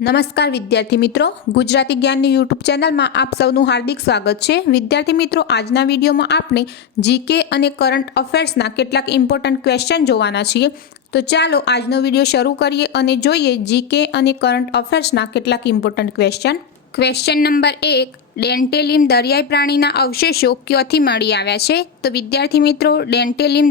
નમસ્કાર વિદ્યાર્થી મિત્રો, ગુજરાતી જ્ઞાનની યુટ્યુબ ચેનલમાં આપ સૌનું હાર્દિક સ્વાગત છે। વિદ્યાર્થી મિત્રો, આજના વિડીયોમાં આપણે જીકે અને કરંટ અફેર્સના કેટલાક ઇમ્પોર્ટન્ટ ક્વેશ્ચન જોવાના છીએ। તો ચાલો આજનો વિડીયો શરૂ કરીએ અને જોઈએ જીકે અને કરંટ અફેર્સના કેટલાક ઇમ્પોર્ટન્ટ ક્વેશ્ચન। ક્વેશ્ચન નંબર 1, ડેન્ટેલિમ દરિયાઈ પ્રાણીના અવશેષો ક્યાંથી મળી આવ્યા છે? તો વિદ્યાર્થી મિત્રો, ડેન્ટેલિમ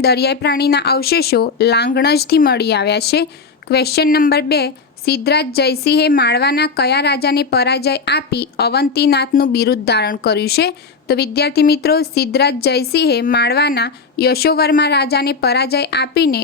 દરિયાઈ પ્રાણીના અવશેષો લાંગણજથી મળી આવ્યા છે। ક્વેશ્ચન નંબર 2, સિદ્ધરાજ જયસિંહે માળવાના કયા રાજાને પરાજય આપી અવંતીનાથનું બિરુદ ધારણ કર્યું છે? તો વિદ્યાર્થી મિત્રો, સિદ્ધરાજ જયસિંહે માળવાના યશોવર્મા રાજાને પરાજય આપીને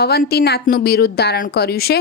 અવંતીનાથનું બિરુદ ધારણ કર્યું છે।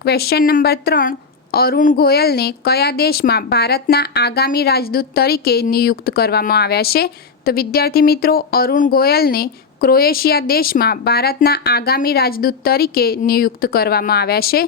ક્વેશ્ચન નંબર 3, અરુણ ગોયલને કયા દેશમાં ભારતના આગામી રાજદૂત તરીકે નિયુક્ત કરવામાં આવ્યા છે? તો વિદ્યાર્થી મિત્રો, અરુણ ગોયલને ક્રોએશિયા દેશમાં ભારતના આગામી રાજદૂત તરીકે નિયુક્ત કરવામાં આવ્યા છે।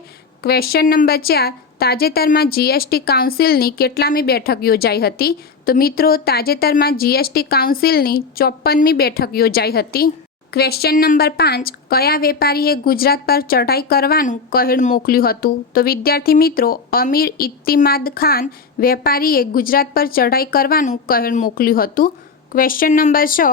ક્વેશ્ચન નંબર 4, તાજેતરમાં જીએસટી કાઉન્સિલની કેટલામી બેઠક યોજાઈ હતી? તો મિત્રો, તાજેતરમાં જીએસટી કાઉન્સિલની 54મી બેઠક યોજાઈ હતી। ક્વેશ્ચન નંબર 5, કયા વેપારીએ ગુજરાત પર ચઢાઈ કરવાનું કહેણ મોકલ્યું હતું? તો વિદ્યાર્થી મિત્રો, અમીર ઇત્તિમાદ ખાન વેપારીએ ગુજરાત પર ચઢાઈ કરવાનું કહેણ મોકલ્યું હતું। ક્વેશ્ચન નંબર 6,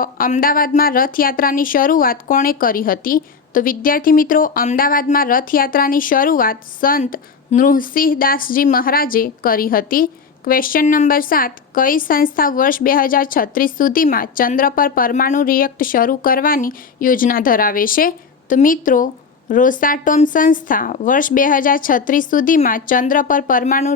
અમદાવાદમાં રથયાત્રાની શરૂઆત કોણે કરી હતી? તો વિદ્યાર્થી મિત્રો, અમદાવાદમાં રથયાત્રાની શરૂઆત સંત નૃસિંહદાસજી મહારાજે કરી હતી। ક્વેશ્ચન નંબર 7, કઈ સંસ્થા વર્ષ 2036 સુધીમાં ચંદ્ર પર પરમાણુ રિએક્ટર શરૂ કરવાની યોજના ધરાવે છે? તો મિત્રો, રોસાટોમ સંસ્થા વર્ષ 2036 સુધીમાં ચંદ્ર પર પરમાણુ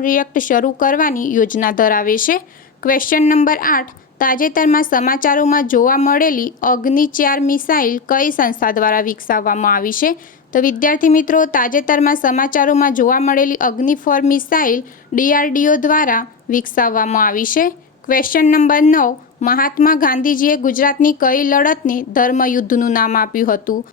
રિએક્ટર શરૂ કરવાની યોજના ધરાવે છે। ક્વેશ્ચન નંબર 8, તાજેતરમાં સમાચારોમાં જોવા મળેલી અગ્નિ-4 મિસાઇલ કઈ સંસ્થા દ્વારા વિકસાવવામાં આવી છે? તો વિદ્યાર્થી મિત્રો, તાજેતરમાં સમાચારોમાં જોવા મળેલી અગ્નિ-4 મિસાઇલ DRDO દ્વારા વિકસાવવામાં આવી છે। ક્વેશ્ચન નંબર 9, મહાત્મા ગાંધીજીએ ગુજરાતની કઈ લડતને ધર્મયુદ્ધનું નામ આપ્યું હતું?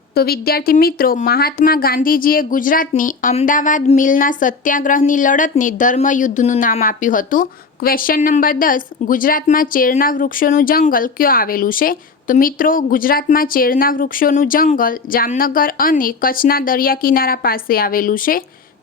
તો વિદ્યાર્થી મિત્રો, મહાત્મા ગાંધીજીએ ગુજરાતની અમદાવાદ મિલના સત્યાગ્રહની લડતને ધર્મયુદ્ધનું નામ આપ્યું હતું। ક્વેશ્ચન નંબર 10, ગુજરાતમાં ચેરના વૃક્ષોનું જંગલ ક્યાં આવેલું છે? તો મિત્રો, ગુજરાતમાં ચેરના વૃક્ષોનું જંગલ જામનગર અને કચ્છના દરિયા કિનારા પાસે આવેલું છે।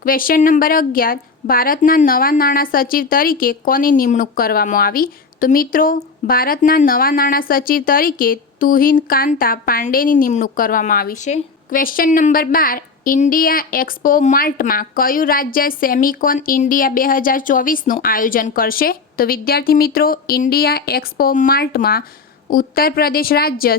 ક્વેશ્ચન નંબર 11, ભારતના નવા નાણાં સચિવ તરીકે કોની નિમણૂક કરવામાં આવી? તો મિત્રો, ભારતના નવા નાણાં સચિવ તરીકે તુહિન કાંતા પાંડેની નિમણૂક કરવામાં આવી છે। ક્વેશ્ચન નંબર 12, ઇન્ડિયા એક્સપો માર્ટમાં કયું રાજ્ય સેમિકોન ઇન્ડિયા 2024નું આયોજન કરશે? તો વિદ્યાર્થી મિત્રો, ઇન્ડિયા એક્સપો માર્ટમાં ઉત્તર પ્રદેશ રાજ્ય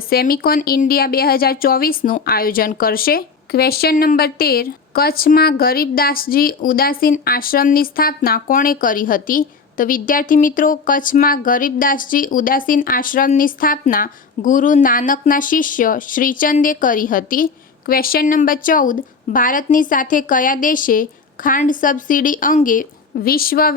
સેમિકોન ઇન્ડિયા 2024નું આયોજન કરશે। ક્વેશ્ચન નંબર 13, કચ્છમાં ગરીબદાસજી ઉદાસીન આશ્રમની સ્થાપના કોણે કરી હતી? તો વિદ્યાર્થી મિત્રો, કચ્છમાં ગરીબદાસજી ઉદાસીન આશ્રમની સ્થાપના ગુરુ નાનકના શિષ્ય શ્રીચંદે કરી હતી। ક્વેશ્ચન નંબર 14, ભારતની સાથે કયા દેશે ખાંડ સબસિડી અંગે વિશ્વ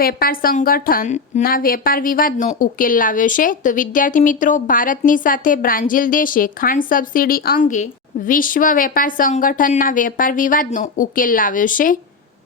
વેપાર સંગઠનના વેપાર વિવાદનો ઉકેલ લાવ્યો છે? તો વિદ્યાર્થી મિત્રો, ભારતની સાથે બ્રાઝિલ દેશે ખાંડ સબસિડી અંગે વિશ્વ વેપાર સંગઠનના વેપાર વિવાદનો ઉકેલ લાવ્યો છે।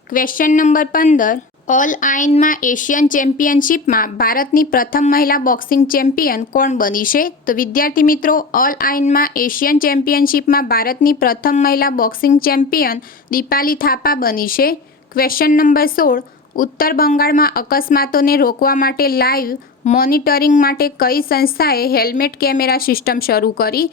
ક્વેશ્ચન નંબર 15, ઓલ આઇનમાં એશિયન ચેમ્પિયનશિપમાં ભારતની પ્રથમ મહિલા બોક્સિંગ ચેમ્પિયન કોણ બની છે? તો વિદ્યાર્થી મિત્રો, ઓલ આઇનમાં એશિયન ચેમ્પિયનશિપમાં ભારતની પ્રથમ મહિલા બોક્સિંગ ચેમ્પિયન દીપાલી થાપા બની છે। ક્વેશ્ચન નંબર 16, ઉત્તર બંગાળમાં અકસ્માતોને રોકવા માટે લાઈવ મોનિટરિંગ માટે કઈ સંસ્થાએ હેલ્મેટ કેમેરા સિસ્ટમ શરૂ કરી?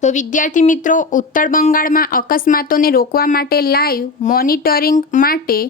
તો વિદ્યાર્થી મિત્રો, ઉત્તર બંગાળમાં અકસ્માતોને રોકવા માટે લાઈવ મોનિટરિંગ માટે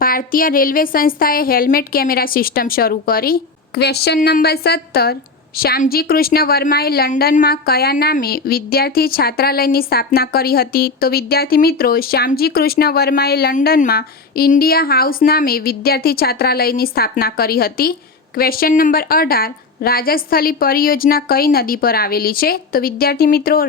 ભારતીય રેલવે સંસ્થાએ હેલ્મેટ કેમેરા સિસ્ટમ શરૂ કરી। ક્વેશ્ચન નંબર 17, શ્યામજી કૃષ્ણ વર્માએ લંડનમાં કયા નામે વિદ્યાર્થી છાત્રાલયની સ્થાપના કરી હતી? તો વિદ્યાર્થી મિત્રો, શ્યામજી કૃષ્ણ વર્માએ લંડનમાં ઇન્ડિયા હાઉસ નામે વિદ્યાર્થી છાત્રાલયની સ્થાપના કરી હતી। ક્વેશ્ચન નંબર 18, રાજસ્થલી પરિયોજના કઈ નદી પર આવેલી છે? તો વિદ્યાર્થી મિત્રો,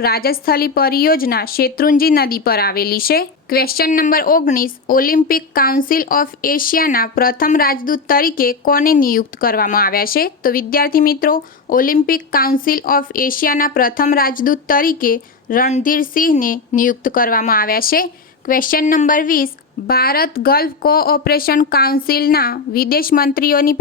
રાજસ્થલી પરિયોજના શેત્રુંજી નદી પર આવેલી છે। Question number 19, Olympic council of એશિયાના પ્રથમ રાજદૂત તરીકે કોને નિયુક્ત કરવામાં આવ્યા છે? તો વિદ્યાર્થી મિત્રો, ઓલિમ્પિક કાઉન્સિલ ઓફ એશિયાના પ્રથમ રાજદૂત તરીકે રણધીરસિંહને નિયુક્ત કરવામાં આવ્યા છે। Question number 20, Bharat gulf cooperation કાઉન્સિલના વિદેશ મંત્રીઓની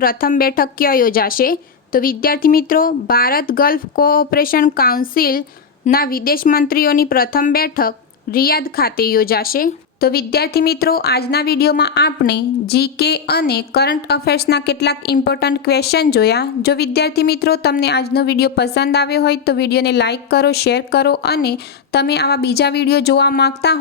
પ્રથમ બેઠક ક્યાં યોજાશે? તો વિદ્યાર્થી મિત્રો, ભારત ગલ્ફ કોઓપરેશન કાઉન્સિલના વિદેશ મંત્રીઓની પ્રથમ બેઠક રિયાદ ખાતે યોજાશે। તો વિદ્યાર્થી મિત્રો, આજના વિડીયોમાં આપણે જીકે અને કરંટ અફેર્સના કેટલાક ઇમ્પોર્ટન્ટ ક્વેશ્ચન જોયા. જો વિદ્યાર્થી મિત્રો તમને આજનો વિડીયો પસંદ આવ્યો હોય તો વિડીયોને લાઇક કરો, શેર કરો અને તમે આવા બીજા વિડીયો જોવા માંગતા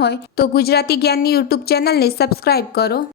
હોય તો ગુજરાતી જ્ઞાનની યુટ્યુબ ચેનલને સબસ્ક્રાઇબ કરો.